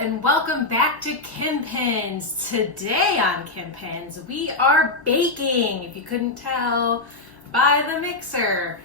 and welcome back to Kim Pins. Today on Kim Pins, we are baking, if you couldn't tell by the mixer.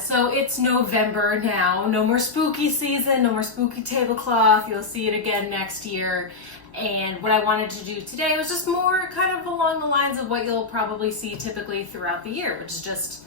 So it's November now, no more spooky season, no more spooky tablecloth. You'll see it again next year. And what I wanted to do today was just more kind of along the lines of what you'll probably see typically throughout the year, which is just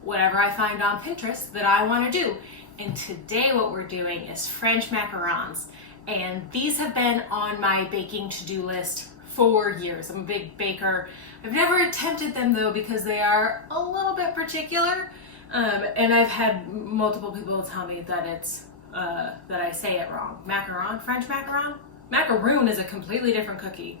whatever I find on Pinterest that I want to do. And today what we're doing is French macarons. And these have been on my baking to-do list for years. I'm a big baker. I've never attempted them though because they are a little bit particular. And I've had multiple people tell me that it's that I say it wrong. Macaron, French macaron? Macaroon is a completely different cookie.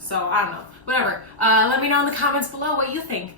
So I don't know, whatever. Let me know in the comments below what you think.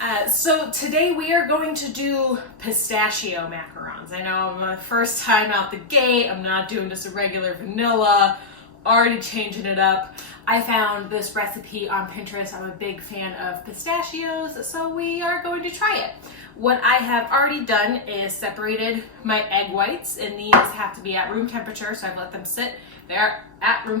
So today we are going to do pistachio macarons. I know my first time out the gate, I'm not doing just a regular vanilla, already changing it up. I found this recipe on Pinterest. I'm a big fan of pistachios, so we are going to try it. What I have already done is separated my egg whites, and these have to be at room temperature, so I've let them sit there at room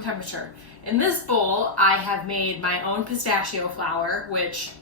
temperature. In this bowl, I have made my own pistachio flour, which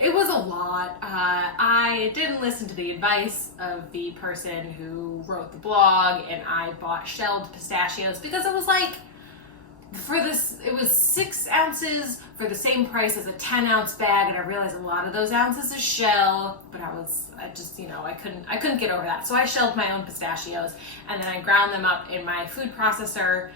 it was a lot. I didn't listen to the advice of the person who wrote the blog, and I bought shelled pistachios because it was like, it was 6 ounces for the same price as a 10-ounce bag, and I realized a lot of those ounces is shell, but I couldn't get over that. So I shelled my own pistachios, and then I ground them up in my food processor.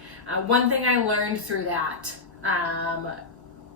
One thing I learned through that,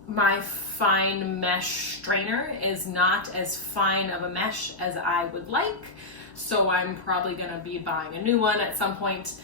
my fine mesh strainer is not as fine of a mesh as I would like, so I'm probably gonna be buying a new one at some point.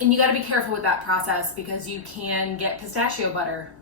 And you got to be careful with that process because you can get pistachio butter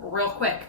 real quick.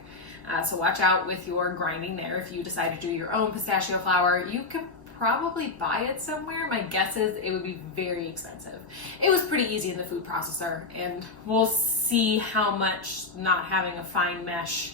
So watch out with your grinding there. If you decide to do your own pistachio flour, you can probably buy it somewhere. My guess is it would be very expensive. It was pretty easy in the food processor, and we'll see how much not having a fine mesh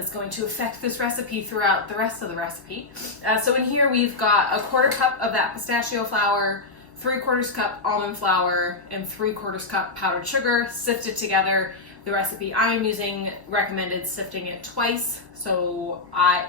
is going to affect this recipe throughout the rest of the recipe. So in here we've got a 1/4 cup of that pistachio flour, 3/4 cup almond flour, and 3/4 cup powdered sugar, sifted together. The recipe I'm using recommended sifting it twice, so I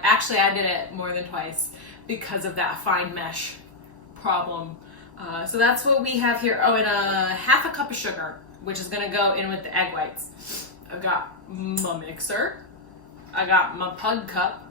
did it more than twice because of that fine mesh problem. So that's what we have here. Oh, and a 1/2 cup of sugar, which is gonna go in with the egg whites. I've got my mixer, I got my pug cup.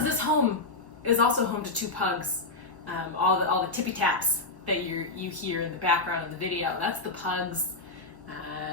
This home is also home to 2 pugs. All the tippy taps that you hear in the background of the video, that's the pugs.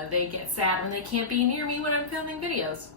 They get sad when they can't be near me when I'm filming videos.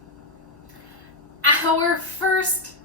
Our first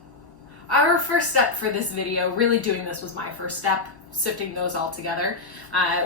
step for this video, really doing this was my first step, sifting those all together.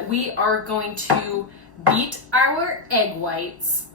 We are going to beat our egg whites.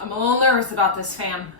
I'm a little nervous about this, fam,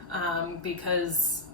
because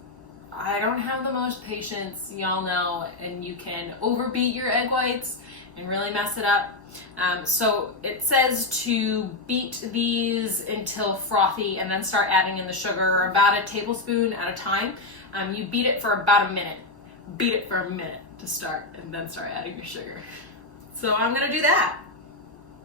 I don't have the most patience, y'all know, and you can overbeat your egg whites and really mess it up. So it says to beat these until frothy and then start adding in the sugar about a tablespoon at a time. You beat it for about a minute. Beat it for a minute to start and then start adding your sugar. So I'm gonna do that.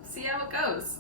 See how it goes.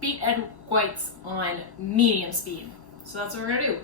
Beat egg whites on medium speed. So that's what we're gonna do.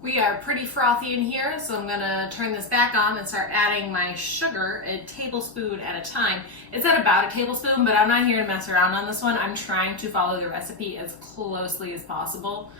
We are pretty frothy in here, so I'm gonna turn this back on and start adding my sugar a tablespoon at a time. It's at about a tablespoon, but I'm not here to mess around on this one. I'm trying to follow the recipe as closely as possible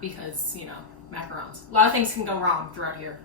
because, you know, macarons. A lot of things can go wrong throughout here.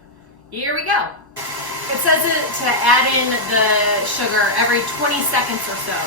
Here we go. It says to add in the sugar every 20 seconds or so.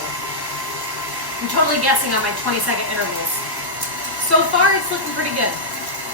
I'm totally guessing on my 20-second intervals. So far, it's looking pretty good.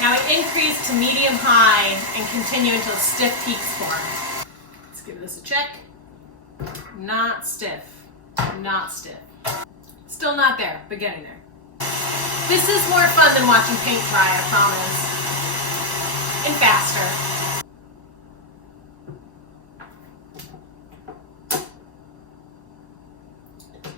Now we increase to medium-high and continue until stiff peaks form. Let's give this a check. Not stiff. Not stiff. Still not there, but getting there. This is more fun than watching paint dry, I promise. And faster.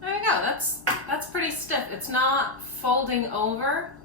There we go. That's pretty stiff. It's not folding over,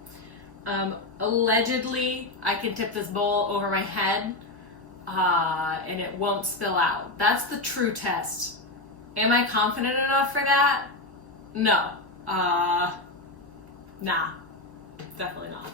Allegedly, I can tip this bowl over my head and it won't spill out. That's the true test. Am I confident enough for that? No. Nah. Definitely not.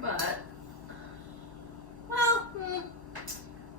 But, well,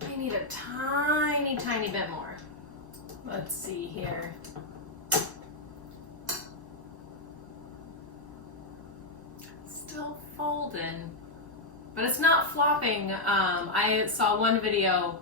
I need a tiny bit more. Let's see here. Still folding, but it's not flopping. I saw one video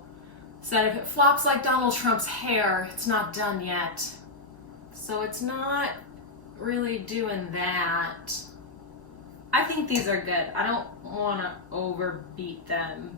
said if it flops like Donald Trump's hair, it's not done yet. So it's not really doing that. I think these are good. I don't want to overbeat them.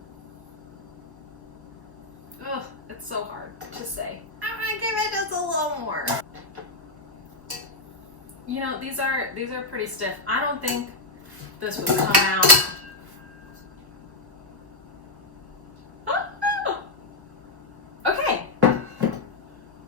Ugh, it's so hard to say. I'm gonna give it just a little more. You know, these are pretty stiff. I don't think this would come out. Okay.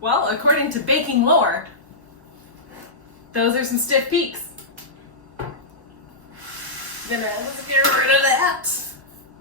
Well, according to baking lore, those are some stiff peaks. Gonna get rid of that.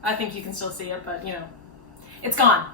I think you can still see it, but you know, it's gone.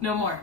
No more.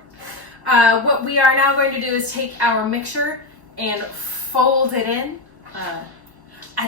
What we are now going to do is take our mixture and fold it in. I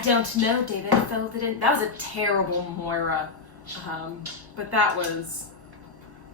don't know, David, fold it in. That was a terrible Moira, but that was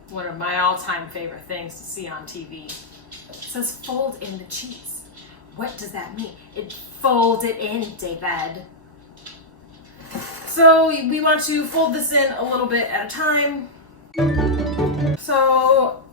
one of my all-time favorite things to see on TV. It says fold in the cheese. What does that mean? It fold it in, David. So we want to fold this in a little bit at a time. So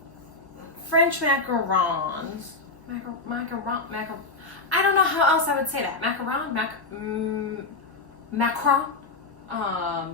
French macarons, macaron. I don't know how else I would say that. Macaron, Macaron. I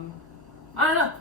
don't know.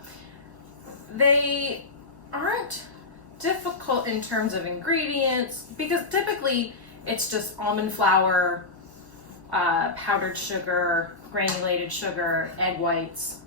They aren't difficult in terms of ingredients because typically it's just almond flour, powdered sugar, granulated sugar, egg whites.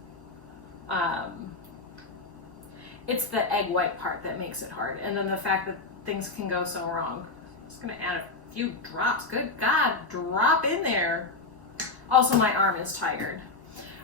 It's the egg white part that makes it hard, and then the fact that things can go so wrong. I'm just gonna add a few drops. Good God, drop in there. Also, my arm is tired.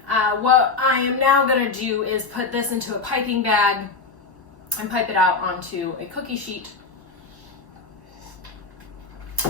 What I am now gonna do is put this into a piping bag and pipe it out onto a cookie sheet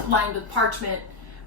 lined with parchment.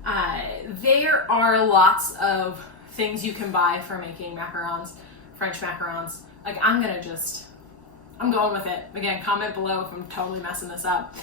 There are lots of things you can buy for making macarons, French macarons. Like, I'm going with it. Again, comment below if I'm totally messing this up.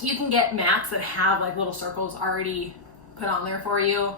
You can get mats that have like little circles already put on there for you.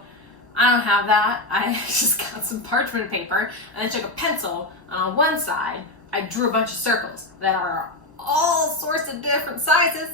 I don't have that. I just got some parchment paper and I took a pencil, and on one side I drew a bunch of circles that are all sorts of different sizes,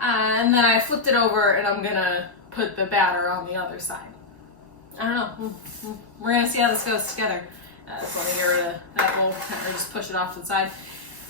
and then I flipped it over and I'm gonna put the batter on the other side. I don't know. We're gonna see how this goes together. Just want to get rid of that little, or just push it off to the side.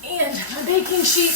And my baking sheet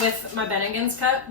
with my Bennigan's cup.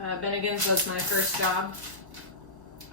Bennigan's was my first job.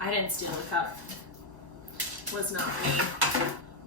I didn't steal the cup. Was not me.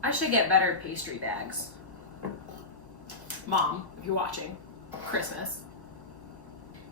I should get better pastry bags. Mom, if you're watching, Christmas.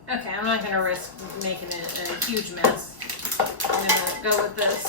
Okay, I'm not gonna risk making it a huge mess. I'm gonna go with this.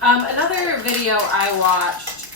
Another video I watched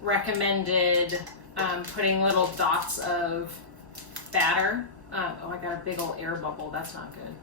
recommended putting little dots of batter. Oh, I got a big old air bubble. That's not good.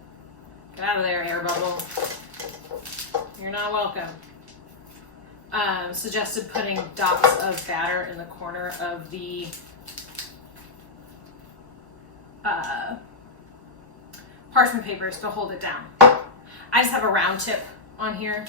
Get out of there, air bubble. You're not welcome. Suggested putting dots of batter in the corner of the parchment papers to hold it down. I just have a round tip on here.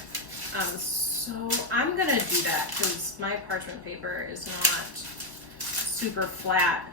So I'm gonna do that because my parchment paper is not super flat,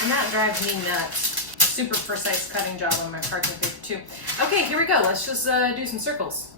and that drives me nuts. Super precise cutting job on my parchment paper too. Okay, here we go. Let's just do some circles.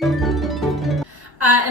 And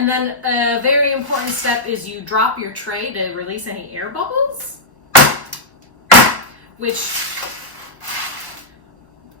then a very important step is you drop your tray to release any air bubbles, which,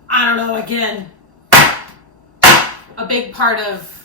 I don't know, again, a big part of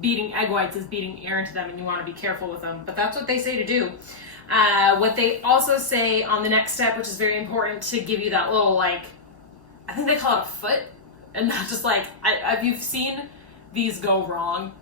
beating egg whites is beating air into them, and you want to be careful with them, but that's what they say to do. What they also say on the next step, which is very important, to give you that little, like, I think they call it a foot and not just like, if you've seen these go wrong,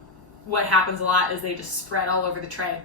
what happens a lot is they just spread all over the tray.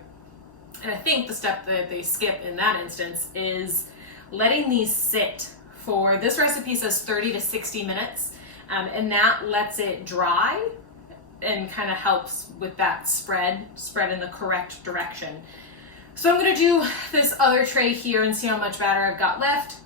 And I think the step that they skip in that instance is letting these sit for, this recipe says 30 to 60 minutes, and that lets it dry and kind of helps with that spread in the correct direction. So I'm gonna do this other tray here and see how much batter I've got left,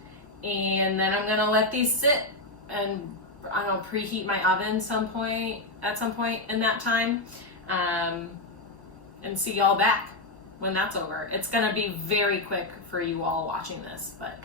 and then I'm gonna let these sit and, I don't know, preheat my oven at some point in that time, and see y'all back when that's over. It's gonna be very quick for you all watching this, but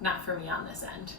not for me on this end.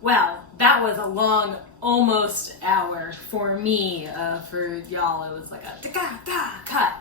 Well, that was a long, almost hour for me. For y'all, it was like a da-da-da cut.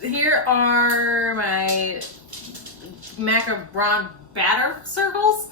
Here are my macaron batter circles.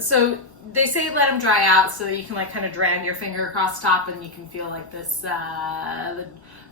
So they say let them dry out so that you can like kind of drag your finger across the top and you can feel like this,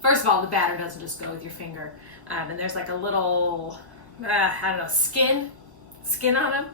first of all, the batter doesn't just go with your finger. And there's like a little, I don't know, skin on them.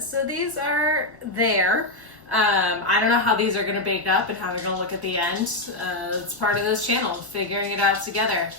So these are there. I don't know how these are going to bake up and how they're going to look at the end. It's part of this channel, figuring it out together.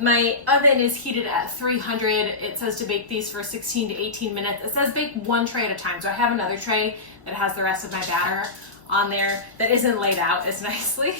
My oven is heated at 300. It says to bake these for 16 to 18 minutes. It says bake one tray at a time. So I have another tray that has the rest of my batter on there that isn't laid out as nicely.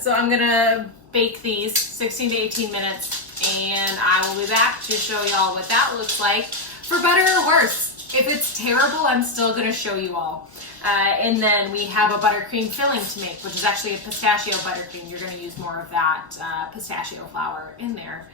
So I'm going to bake these 16 to 18 minutes, and I will be back to show y'all what that looks like, for better or worse. If it's terrible, I'm still going to show you all. And then we have a buttercream filling to make, which is actually a pistachio buttercream. You're going to use more of that pistachio flour in there.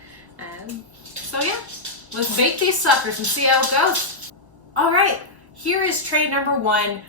So yeah, let's bake these suckers and see how it goes. All right, here is tray number one.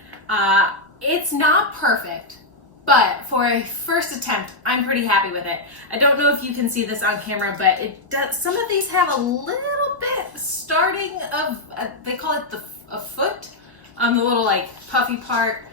It's not perfect, but for a first attempt, I'm pretty happy with it. I don't know if you can see this on camera, but it does. Some of these have a little bit starting of, they call it a foot, on the little like puffy part.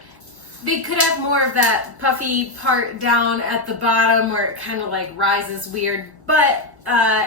They could have more of that puffy part down at the bottom where it kind of like rises weird. But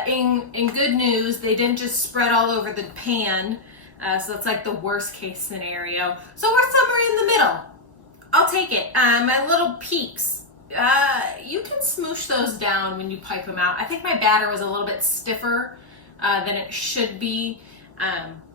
in good news, they didn't just spread all over the pan. So that's like the worst case scenario. So we're somewhere in the middle. I'll take it. My little peaks, you can smoosh those down when you pipe them out. I think my batter was a little bit stiffer than it should be.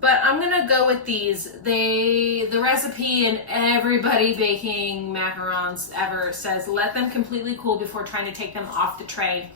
But I'm gonna go with these. The recipe and everybody baking macarons ever says let them completely cool before trying to take them off the tray.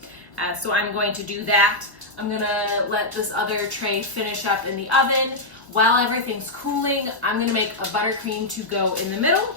So I'm going to do that. I'm gonna let this other tray finish up in the oven. While everything's cooling, I'm gonna make a buttercream to go in the middle.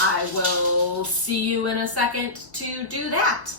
I will see you in a second to do that.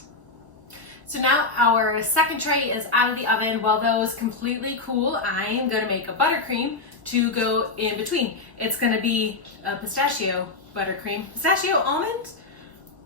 So now our second tray is out of the oven. While those completely cool, I am going to make a buttercream to go in between. It's going to be a pistachio buttercream. Pistachio almond?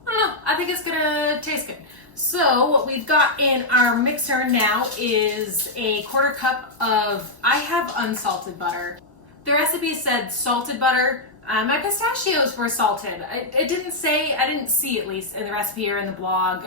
I don't know. I think it's going to taste good. So what we've got in our mixer now is a 1/4 cup of, I have unsalted butter. The recipe said salted butter. My pistachios were salted. It didn't say, I didn't see at least in the recipe or in the blog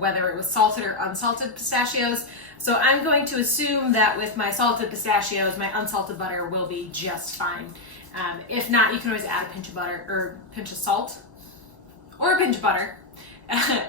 whether it was salted or unsalted pistachios. So I'm going to assume that with my salted pistachios, my unsalted butter will be just fine. If not, you can always add a pinch of butter or pinch of salt or a pinch of butter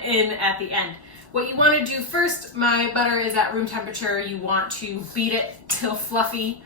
in at the end. What you want to do first, my butter is at room temperature. You want to beat it till fluffy.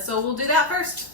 So we'll do that first.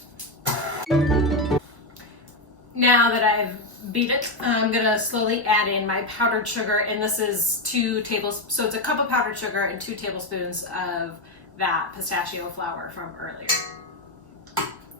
Now that I've beat it, I'm gonna slowly add in my powdered sugar, and this is 2 tablespoons, so it's a cup of powdered sugar and 2 tablespoons of that pistachio flour from earlier.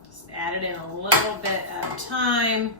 Just add it in a little bit at a time.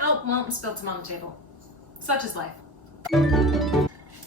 Oh, well, spilled some on the table. Such is life.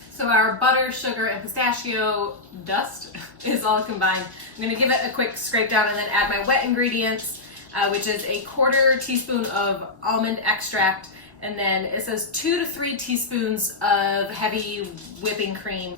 So our butter, sugar, and pistachio dust is all combined. I'm gonna give it a quick scrape down and then add my wet ingredients, which is a 1/4 teaspoon of almond extract, and then it says 2 to 3 teaspoons of heavy whipping cream.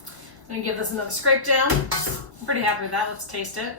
I'm gonna give this another scrape down. I'm pretty happy with that. Let's taste it.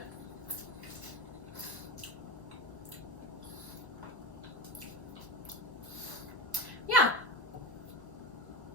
Yeah,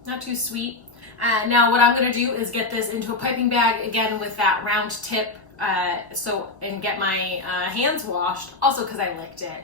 not too sweet. Now what I'm gonna do is get this into a piping bag, again with that round tip and get my hands washed, also because I licked it.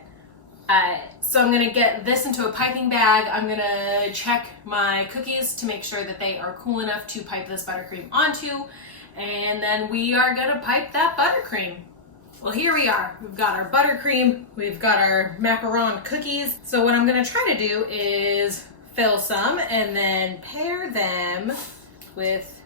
So I'm gonna get this into a piping bag. I'm gonna check my cookies to make sure that they are cool enough to pipe this buttercream onto, and then we are gonna pipe that buttercream. Well, here we are. We've got our buttercream, we've got our macaron cookies. So what I'm gonna try to do is fill some and then pair them with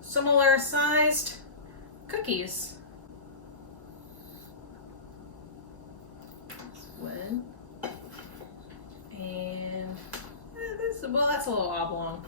similar sized cookies. One. And well, that's a little oblong.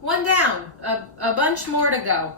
One down, a bunch more to go.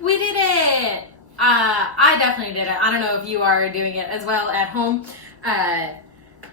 We did it! I definitely did it. I don't know if you are doing it as well at home.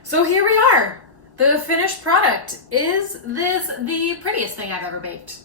So here we are. The finished product. Is this the prettiest thing I've ever baked?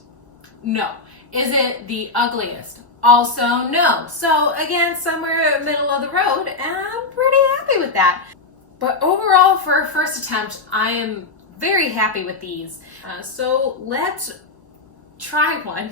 No. Is it the ugliest? Also no. So again, somewhere middle of the road, and I'm pretty happy with that. But overall, for a first attempt, I am very happy with these. So let's try one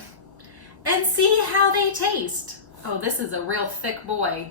and see how they taste. Oh, this is a real thick boy.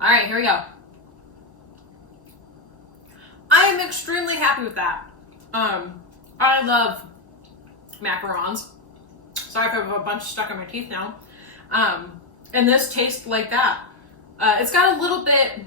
All right, here we go. I am extremely happy with that. I love macarons. Sorry if I have a bunch stuck in my teeth now. And this tastes like that. It's got a little bit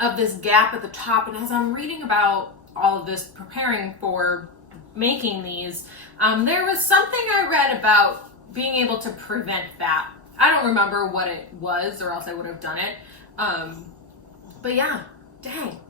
of this gap at the top, and as I'm reading about all of this preparing for making these, there was something I read about being able to prevent that. I don't remember what it was, or else I would have done it. But yeah, dang.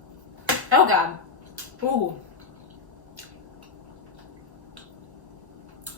Oh God. Ooh.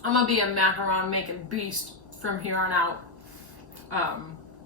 I'm gonna be a macaron making beast from here on out.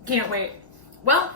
Can't wait. Well,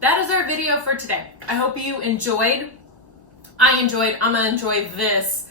that is our video for today. I hope you enjoyed. I enjoyed. I'm gonna enjoy this.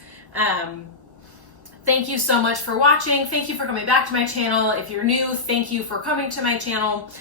Thank you so much for watching. Thank you for coming back to my channel. If you're new, thank you for coming to my channel.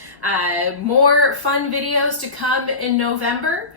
More fun videos to come in November.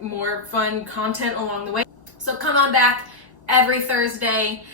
More fun content along the way. So come on back every Thursday.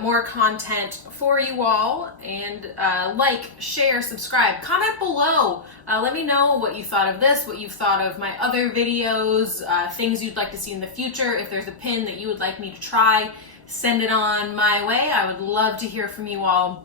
More content for you all. And like, share, subscribe. Comment below. Let me know what you thought of this, what you thought of my other videos, things you'd like to see in the future. If there's a pin that you would like me to try, send it on my way. I would love to hear from you all.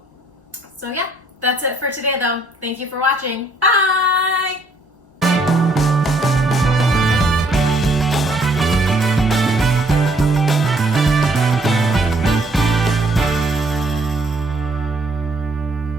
So yeah, that's it for today though. Thank you for watching. Bye!